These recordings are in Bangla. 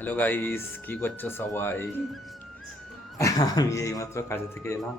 হ্যালো গাইস, কি করছো সবাই? আমি এইমাত্র কাজে থেকে এলাম।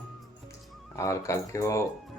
আর কালকেও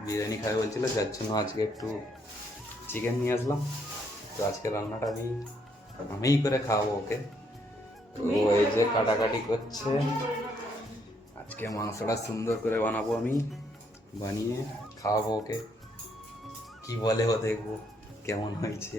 বিরিয়ানি খাবে বলছিল, যার জন্য আজকে একটু চিকেন নিয়ে আসলাম। তো আজকে রান্নাটা আমিই করে খাওয়াবো ওকে। তো এই যে কাটাকাটি করছে। আজকে মাংসটা সুন্দর করে বানাবো, আমি বানিয়ে খাওয়াবো ওকে। কি বলে ও, দেখবো কেমন হয়েছে।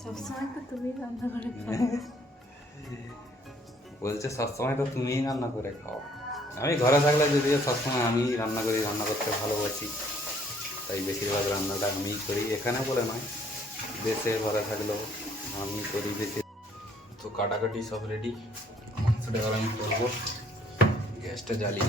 সবসময় তো তুমি রান্না করে বলছে সবসময় তো তুমিই রান্না করে খাও। আমি ঘরে থাকলে যদিও সবসময় আমি রান্না করি, রান্না করতে ভালোবাসি, তাই বেশিরভাগ রান্নাটা আমিই করি। এখানে বলে নয়, দেশে ঘরে থাকলেও আমি করি বেশি। তো কাটাকাটি সব রেডি, মাংসটা এবার আমি করবো। গ্যাসটা জ্বালিয়ে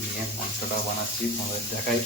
নিয়ে মাংসটা বানাচ্ছি, আমাদের দেখাই।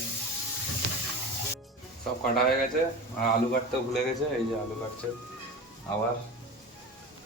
সব কাটা হয়ে গেছে, আর আলু কাটতেও ভুলে গেছে। এই যে আলু কাটছে আবার।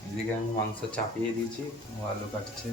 এদিকে আমি মাংস চাপিয়ে দিয়েছি, ও আলু কাটছে।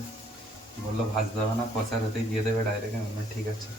বললো ভাজতে হবে না, কষার হতেই দিয়ে দেবে ডাইরেক্ট। আমি বললাম ঠিক আছে,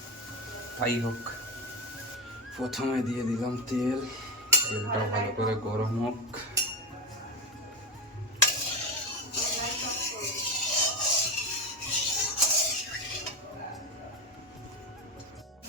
তাই হোক। প্রথমে দিয়ে দিলাম তেল, তেলটা ভালো করে গরম হোক।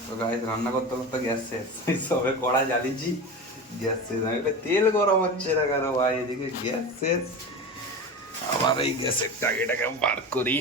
তো গাইস, রান্না করতে করতে গ্যাস শেষ। সবে কড়া জ্বালিয়েছি, গ্যাস শেষ। আমি বলি, তেল গরম হচ্ছে না কেন ভাই? এদিকে গ্যাস শেষ। আবার এই গ্যাসের টাকিটাকে বার করি।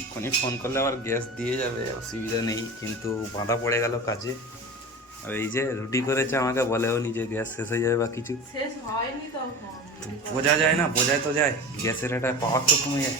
এক্ষুনি ফোন করলে আবার গ্যাস দিয়ে যাবে, অসুবিধা নেই। কিন্তু বাঁধা পড়ে গেল কাজে। আর এই যে রুটি করেছে, আমাকে বলেও নি যে গ্যাস শেষ হয়ে যাবে বা কিছু। শেষ হয়নি তখন। তো বোঝা যায় না, বোঝায় তো যায়, গ্যাসের একটা পাওয়ার তো কমে যায়।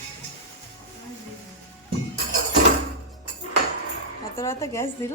এত রাতে গ্যাস দিল?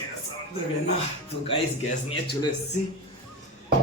গ্যাস আর দেবে না। তো গাইস, গ্যাস নিয়ে চলে এসেছি।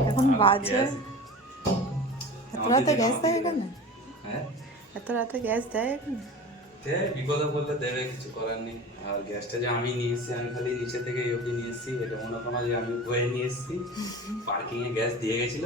এখন আর বাজে গ্যাস এত রাতে গ্যাস দেয় এখানে? হ্যাঁ, এত রাতে গ্যাস দেয় এখানে? বিপদে বললে দেবে, কিছু করার নেই। আর গ্যাসটা যে আমি নিয়ে এসেছি, আমি খালি নিচে থেকে এই অবধি নিয়ে এসেছি। এটা মনে করো যে আমি বয়ে নিয়ে এসেছি। পার্কিংয়ে গ্যাস দিয়ে গেছিল,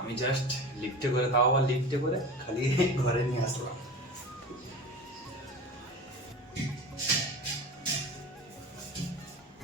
আমি জাস্ট লিফটে করে, তাও আবার লিফটে করে খালি ঘরে নিয়ে আসলাম।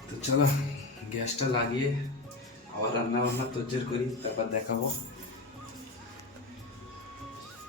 তো চলো, গ্যাসটা লাগিয়ে আবার রান্না বান্না তোজোর করি, তারপর দেখাবো।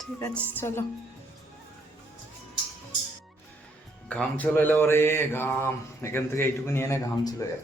ঠিক আছে, চলো। ঘাম চলে এলো রে, ঘাম। এখান থেকে এইটুকু নিয়ে নে, ঘাম চলে গেল।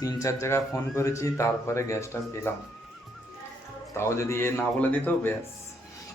তিন চার জায়গায় ফোন করেছি, তারপরে গ্যাসটা পেলাম। তাও যদি এ না বলে দিত, ব্যাস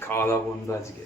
খাওয়া দাওয়া বন্ধ আজকে।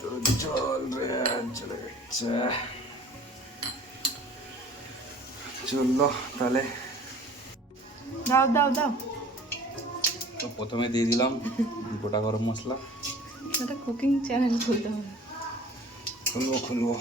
তো চল রে, চলে যাচ্ছে। চললো তাহলে। দাও দাও দাও। তো প্রথমে দিয়ে দিলাম গোটা গরম মশলা। একটা কুকিং চ্যানেল খুলতে হবে। খুলবো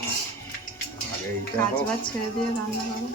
আগে এইটা কাজ হোক। বাজ ছেড়ে দিয়ে রান্না করো।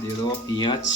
দিয়ে দেবো পেঁয়াজ,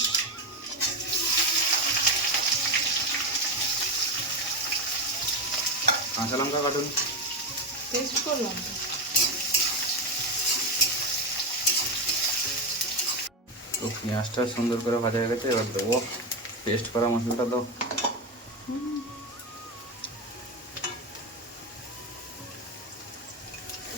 কাঁচা লঙ্কা কাটুন। টেস্ট করলাম তো। তো পেঁয়াজটা সুন্দর করে ভাজা হয়ে গেছে, এবার দেবো পেস্ট করা মশলাটা। দাও।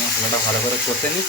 মশলাটা ভালো করে কষে নিই,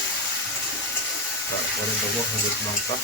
তারপরে দেবো হলুদ লঙ্কা।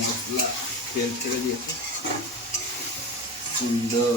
মশলা তেল ছেড়ে দিয়েছে সুন্দর,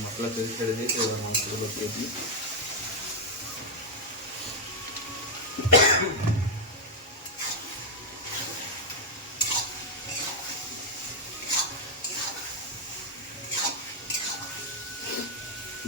মশলা তেল ছেড়ে দিয়েছে। এবার মাংসগুলো দিয়ে দিই।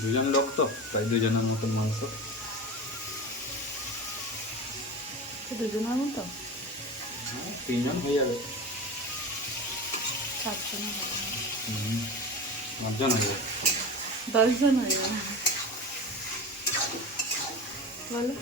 দুজন লোক তো, তাই দুজনের মতন মাংস। দুজনের মতো? তিনজন হয়ে যাবে। 7 জন? 5 জন হয়ে যাবে। 10 জন হয়ে যাবে। বলো।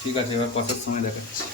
ঠিক আছে, এবার কষার সময় দেখাচ্ছি।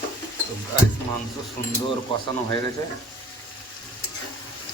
তো গাইস, মাংস সুন্দর কষানো হয়ে গেছে।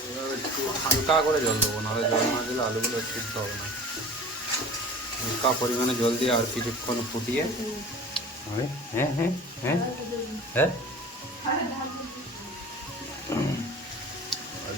এবার একটু হালকা করে জল দেবো, নাহলে জল না দিলে আলুগুলো সিদ্ধ হবে না। হালকা পরিমাণে জল দিয়ে আর কিছুক্ষণ ফুটিয়ে হ্যাঁ হ্যাঁ হ্যাঁ হ্যাঁ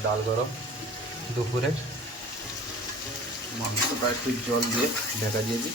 ডাল গরম দুপুরের। মাংসটা একটু জল দিয়ে ঢাকা দিয়ে দিই।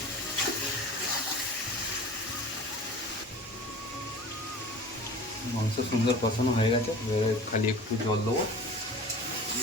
মাংস সুন্দর কষানো হয়ে গেছে, এবারে খালি একটু জল দেবো,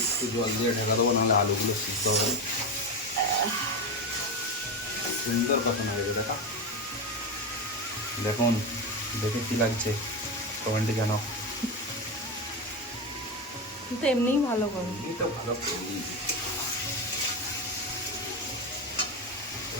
একটু জল দিয়ে ঢাকা দেবো, নাহলে আলুগুলো সিদ্ধ হবে। সুন্দর কষানো হয়ে গেছে, দেখা দেখুন, দেখে কী লাগছে কমেন্টে জানাও। তুই তো এমনিই ভালো করবি। এই তো ভালো করি।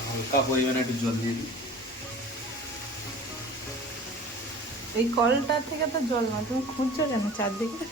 হালকা পরিমাণে একটু জল দিয়ে দিই। এই কলটা থেকে তো জল না, তুমি খুঁজছো কেন চারদিকে?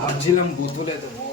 ভাবছিলাম বোতলে দেবো,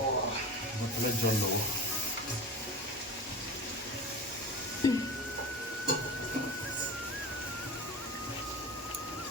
বোতলে জল দেবো।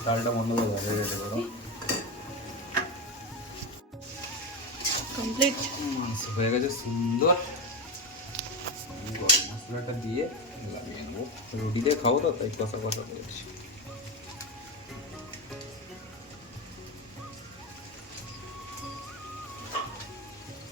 ডালটা বন্ধ করে দেওয়া হয়ে গেছে গরম। কমপ্লিট। মাংস হয়ে গেছে সুন্দর। গরম মশলাটা দিয়ে লাগিয়ে নেবো, রুটি দিয়ে খাবো তো, তাই কষা কষা করেছি।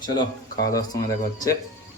চলো খাওয়া দাওয়ার সময় দেখা হচ্ছে।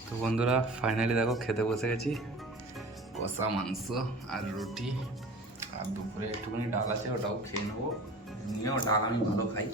তো বন্ধুরা ফাইনালি দেখো খেতে বসে গেছি, কষা মাংস আর রুটি, আর দুপুরে একটুখানি ডাল আছে, ওটাও খেয়ে নেবো। নিয়েও ডাল আমি ভালো খাই,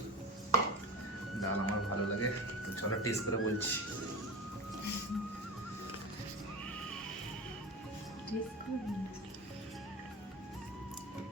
ডাল আমার ভালো লাগে। তো চলো টেস্ট করে বলছি।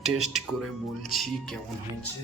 টেস্ট করে বলছি কেমন হয়েছে।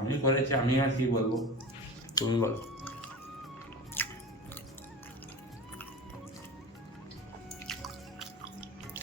আমি করেছি, আমি আর কি বলবো, তুমি বলো।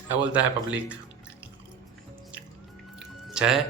क्या बोलता है पब्लिक? চায়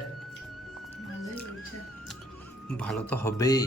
ভালো তো হবেই,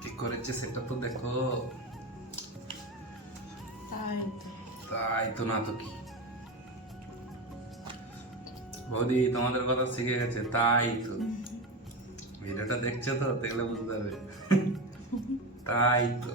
কি করেছে সেটা তো দেখো। তাই তো, না তো কি বৌদি তোমাদের কথা শিখে গেছে, তাই তো। ভিডিওটা দেখছো তো, দেখলে বুঝতে পারবে। তাই তো।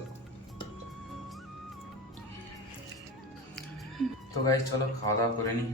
তো গাইস চলো খাওয়া দাওয়া করে নিই,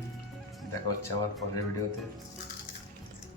দেখা হচ্ছে আবার পরের ভিডিওতে।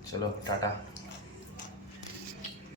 চলো টাটা।